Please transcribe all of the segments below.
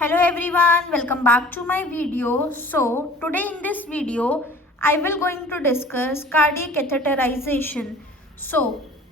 Hello everyone, welcome back to my video. So today in this video I will going to discuss cardiac catheterization. So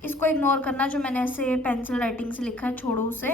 इसको इग्नोर करना जो मैंने ऐसे pencil writing से लिखा है, छोड़ो उसे.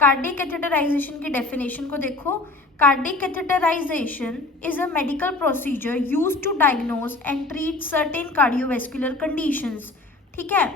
कार्डियक कैथेटराइजेशन की डेफिनेशन को देखो. Cardiac catheterization is a medical procedure used to diagnose and treat certain cardiovascular conditions. ठीक है,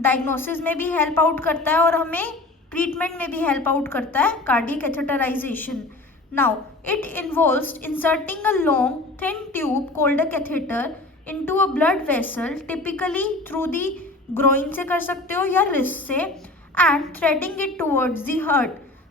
डायग्नोसिस में भी हेल्प आउट करता है और हमें ट्रीटमेंट में भी हेल्प आउट करता है cardiac catheterization. Now it involves inserting a long thin tube called a catheter into a blood vessel, typically through the groin से कर सकते हो या रिस्ट से, and threading it towards the heart.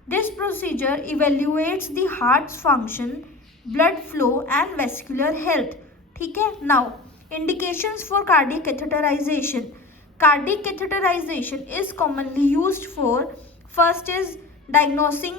This procedure evaluates the heart's function, blood flow and vascular health. ठीक है. Now indications for cardiac catheterization. Cardiac catheterization is commonly used for, first is diagnosing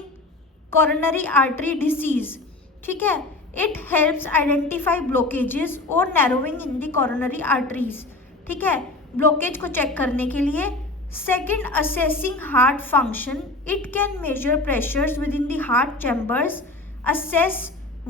coronary artery disease. ठीक है, it helps identify blockages or narrowing in the coronary arteries. ठीक है, blockage को check करने के लिए. Second, assessing heart function. It can measure pressures within the heart chambers, assess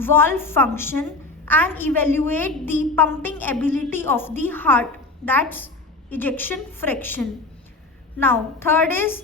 valve function and evaluate the pumping ability of the heart. That's ejection fraction. Now third is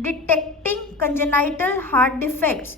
detecting congenital heart defects.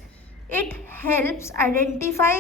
It helps identify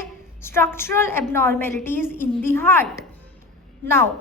structural abnormalities in the heart. Now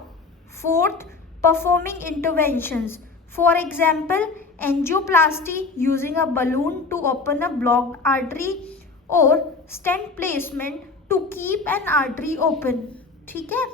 fourth, performing interventions. For example, angioplasty using a balloon to open a blocked artery or stent placement to keep an artery open. ठीक है,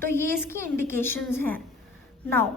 तो ये इसकी इंडिकेशंस हैं. Now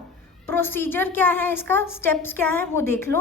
procedure क्या है, इसका स्टेप्स क्या है वो देख लो.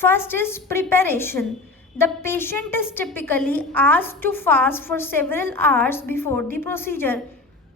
First is preparation. The patient is typically asked to fast for several hours before the procedure.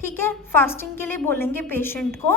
ठीक है, फास्टिंग के लिए बोलेंगे पेशेंट को.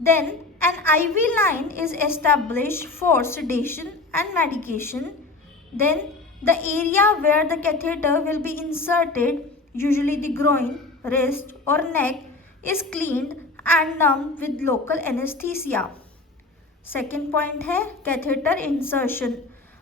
Then an IV line is established for sedation and medication. Then the area where the catheter will be inserted, usually the groin, wrist or neck, is cleaned and numbed with local anesthesia. Second point है catheter insertion.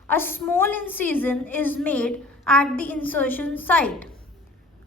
A small incision is made at the insertion site.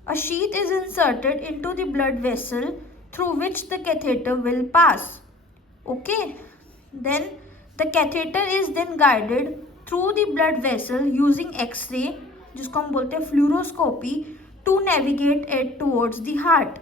A sheath is inserted into the blood vessel through which the catheter will pass. Okay. Then the catheter is then guided through the blood vessel using X-ray, जिसको हम बोलते हैं फ्लूरोस्कोपी, to navigate it towards the heart.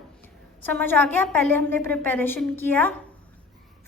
समझ आ गया. पहले हमने preparation किया,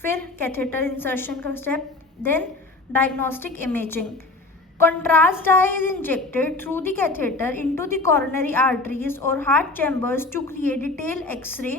फिर कैथेटर इंसर्शन का step, then diagnostic imaging. Contrast dye is injected through the catheter into the coronary arteries or heart chambers to create detailed X-ray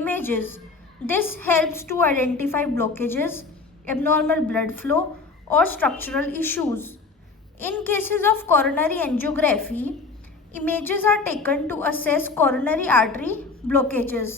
images. This helps to identify blockages, abnormal blood flow or structural issues. In cases of coronary angiography, images are taken to assess coronary artery blockages.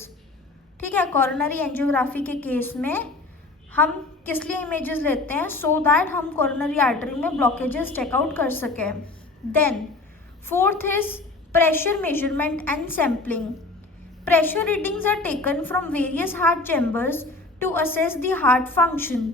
ठीक है, coronary angiography के केस में हम किस लिए images लेते हैं, so that हम coronary artery में blockages check out कर सकें. Then fourth is pressure measurement and sampling. Pressure readings are taken from various heart chambers to assess the heart function.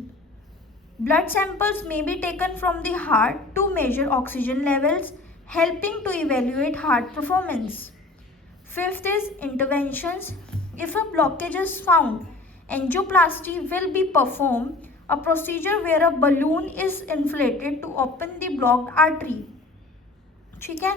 Blood samples may be taken from the heart to measure oxygen levels, helping to evaluate heart performance. Fifth is interventions. If a blockage is found, angioplasty will be performed, a procedure where a balloon is inflated to open the blocked artery. ठीक है,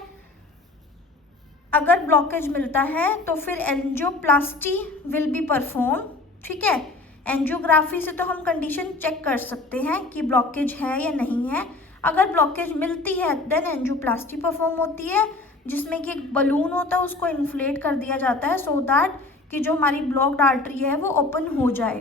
अगर ब्लॉकेज मिलता है तो फिर angioplasty will be perform. ठीक है, एंजियोग्राफी से तो हम कंडीशन चेक कर सकते हैं कि ब्लॉकेज है या नहीं है. अगर ब्लॉकेज मिलती है देन एंजियोप्लास्टी परफॉर्म होती है, जिसमें कि एक बलून होता है, उसको इन्फ्लेट कर दिया जाता है सो दैट कि जो हमारी ब्लॉक्ड आर्टरी है वो ओपन हो जाए.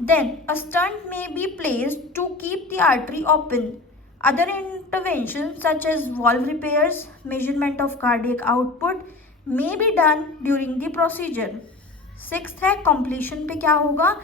Then a stent may be placed to keep the artery open. Other intervention such as valve repairs, measurement of cardiac output may be done during the procedure. Sixth है completion पे क्या होगा.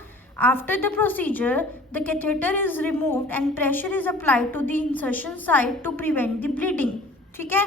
After the procedure, the catheter is removed and pressure is applied to the insertion site to prevent the bleeding. ठीक है,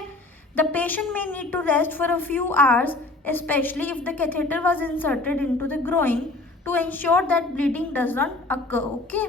the patient may need to rest for a few hours, especially if the catheter was inserted into the groin, to ensure that bleeding does not occur. Okay.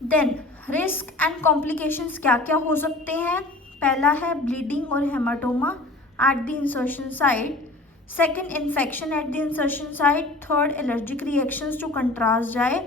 Then risk and complications क्या क्या हो सकते हैं? पहला है bleeding और haematoma at the insertion site, second infection at the insertion site, third allergic reactions to contrast dye,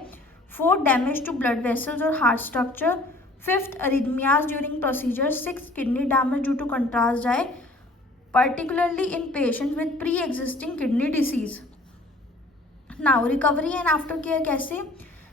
fourth damage to blood vessels और heart structure, fifth arrhythmias during procedure, six kidney damage due to contrast dye, particularly in patients with pre-existing kidney disease. Now recovery and aftercare कैसे?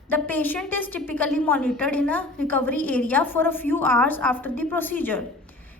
The patient is typically monitored in a recovery area for a few hours after the procedure.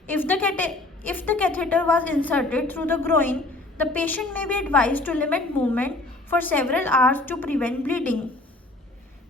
If the catheter was inserted through the groin, the patient may be advised to limit movement for several hours to prevent bleeding.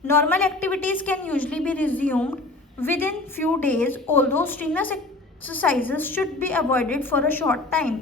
Normal activities can usually be resumed within few days, although strenuous exercises should be avoided for a short time.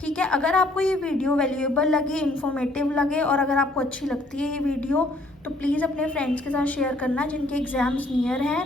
ठीक है, अगर आपको ये video valuable लगे, इन्फॉर्मेटिव लगे और अगर आपको अच्छी लगती है ये वीडियो तो प्लीज़ अपने फ्रेंड्स के साथ शेयर करना जिनके एग्ज़ाम्स नियर हैं।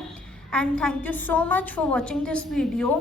And thank you so much for watching this video.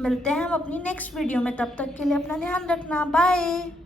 मिलते हैं हम अपनी नेक्स्ट वीडियो में, तब तक के लिए अपना ध्यान रखना। बाय।